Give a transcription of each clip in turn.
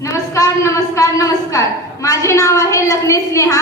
नमस्कार नमस्कार नमस्कार. माझे नाव आहे लखने स्नेहा.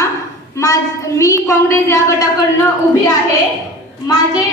मी काँग्रेस या गटाकडून उभी आहे. माझे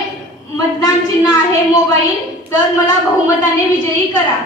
मतदान चिन्ह आहे मोबाइल. तर मला बहुमताने विजयी करा.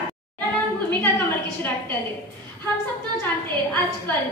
मेरा नाम भूमिका कमल किशोर अट्टल है. हम सब तो जानते हैं आजकल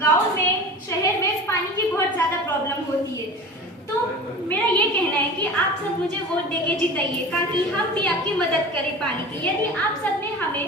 गांव में शहर में पानी की बहुत ज्यादा प्रॉब्लम होती है. तो मेरा ये कहना है कि आप सब मुझे वोट देके जिताइए ताकि हम भी आपकी मदद करें पानी की. यदि आप सब ने हमें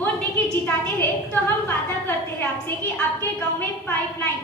वोट देके जिताते हैं तो हम वादा करते हैं आपसे कि आपके गांव में पाइपलाइन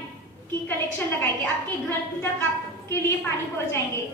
की कलेक्शन लगाएंगे, आपके घर तक आपके लिए पानी पहुंचाएंगे.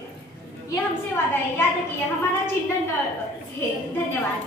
ये हमसे वादा है, याद रखिए. हमारा चिन्ह है. धन्यवाद.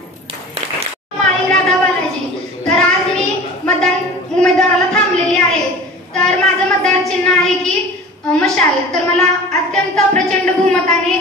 राधा बालाजी. तर आज मी मतदान उमेदवाराला थांबलेली आहे. तर माझं मतदान चिन्ह आहे की मशाल. तर मला अत्यंत प्रचंड बहुमताने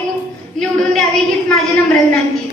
निवडून द्यावी हीच माझी नम्र विनंती.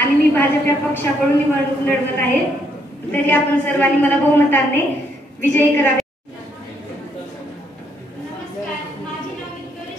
आणि मी भाजप या पक्षाकडून निवडणूक लढवत आहे. तरी आपण सर्वांनी मला बहुमताने विजयी करावे. नमस्कार, माझे नाव विक्टोरिया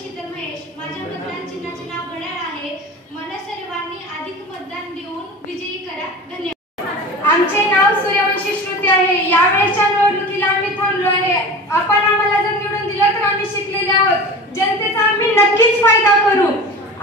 शीतल महेश. माझ्या मतदान चिन्हाचे नाव घड्याळ आहे. मला सर्वांनी अधिक मतदान देऊन विजयी करा. धन्यवाद. आमचे नाव सूर्यवंशी श्रुती आहे. यावेळेच्या निवडणुकीला आम्ही थांबलो आहे. आपण आम्हाला जर निवडून दिलं तर आम्ही शिकलेले आहोत. जनतेचा आम्ही नक्कीच फायदा करू.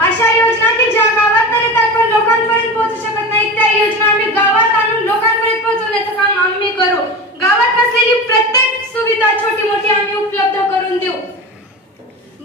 अशा योजना की ज्या गावात तर येतात पण लोकांपर्यंत पोहोचू शकत नाहीत, त्या योजना आम्ही गावात आणून लोकांपर्यंत पोहोचवण्याचं काम आम्ही करू. गावात नसलेली प्रत्येक सुविधा छोटी मोठी आम्ही उपलब्ध करून देऊ.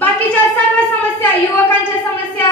बाकीच्या सर्व समस्या, युवकांच्या समस्या,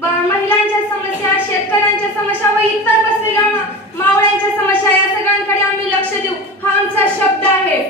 महिलांच्या समस्या, शेतकऱ्यांच्या समस्या व इतर बसलेल्या मावळ्यांच्या समस्या या सगळ्यांकडे आम्ही लक्ष देऊ. हा आमचा शब्द आहे.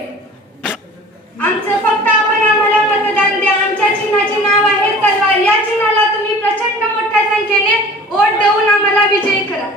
आमचं फक्त आपण आम्हाला मतदान द्या. आमच्या चिन्हाचे नाव आहे तलवार. या चिन्हाला तुम्ही प्रचंड मोठ्या संख्येने वोट देऊन आम्हाला विजयी करा.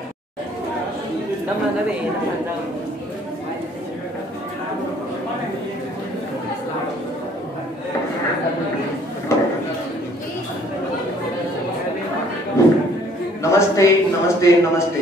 नमस्ते नमस्ते नमस्ते.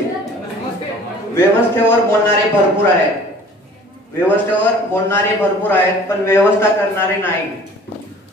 व्यवस्थेवर बोलणारे भरपूर आहेत. पण व्यवस्था करणारे नाही.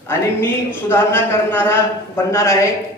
आणि मी सुधारणा करणारा बनणार आहे.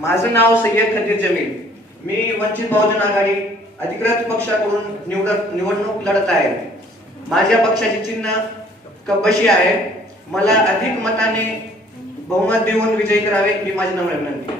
माझं नाव सय्यद खतीर जमील. मी वंचित बहुजन आघाडी अधिकृत पक्षाकडून निवडणूक लढत आहे. माझ्या पक्षाचे चिन्ह कपबशी आहे. मला अधिक मताने बहुमत देऊन विजयी करावे ही माझी नम्र विनंती.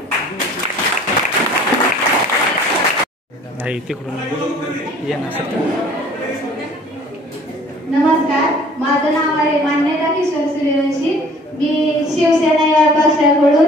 नमस्कार, माझं नाव आहे मान्यता किशोर सूर्यवंशी. मी शिवसेना या पक्षाकडून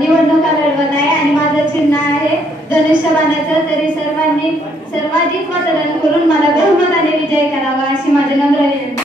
निवडणुका लढवत आहे आणि माझं चिन्ह आहे धनुष्यबाणाचं. तरी सर्वांनी सर्वाधिक मतदान करून मला बहुमताने विजय करावा अशी माझी नम्र विनंती.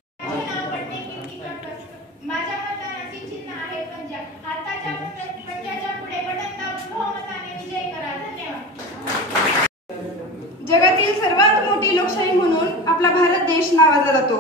माझ्या मतदानाचे चिन्ह आहे पंजा. हाताच्या पंजाच्या पुढे बटन दाबून बहुमताने विजय करा. धन्यवाद. जगातील सर्वात मोठी लोकशाही म्हणून आपला भारत देश नावाजला जातो.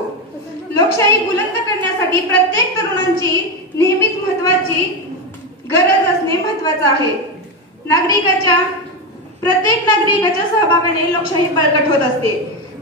लोकशाही बुलंद करण्यासाठी प्रत्येक तरुणांची नेहमीच महत्वाची गरज असणे महत्वाचं आहे. प्रत्येक नागरिकाच्या सहभागाने लोकशाही बळकट होत असते.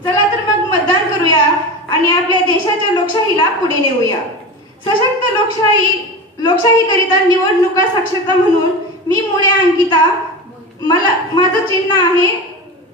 चला तर मग मतदान करूया आणि आपल्या देशाच्या लोकशाहीला पुढे नेऊया. सशक्त लोकशाहीकरिता निवडणुका साक्षरता म्हणून मी मुळे अंकिता. माझं चिन्ह आहे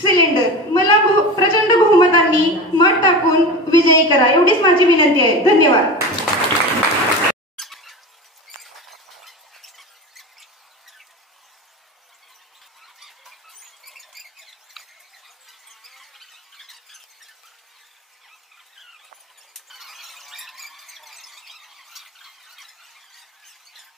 सिलेंडर. मला प्रचंड बहुमतांनी मत टाकून विजयी करा एवढीच माझी विनंती आहे. धन्यवाद.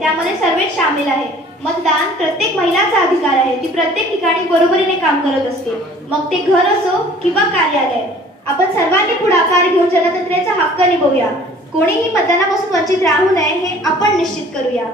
त्यामध्ये सर्वच सामील आहे. मतदान प्रत्येक महिलाचा अधिकार आहे. ती प्रत्येक ठिकाणी बरोबरीने काम करत असते, मग ते घर असो किंवा कार्यालय. आपण सर्वांनी पुढाकार घेऊन जनतंत्राचा हक्क निभवूया. कोणीही मतदानापासून वंचित राहू नये हे आपण निश्चित करूया.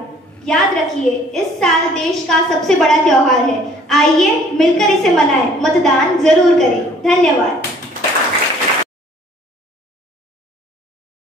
याद रखिए, इस साल देश का सबसे बड़ा त्योहार है. आइए मिलकर इसे मनाएं. मतदान जरूर करें. धन्यवाद.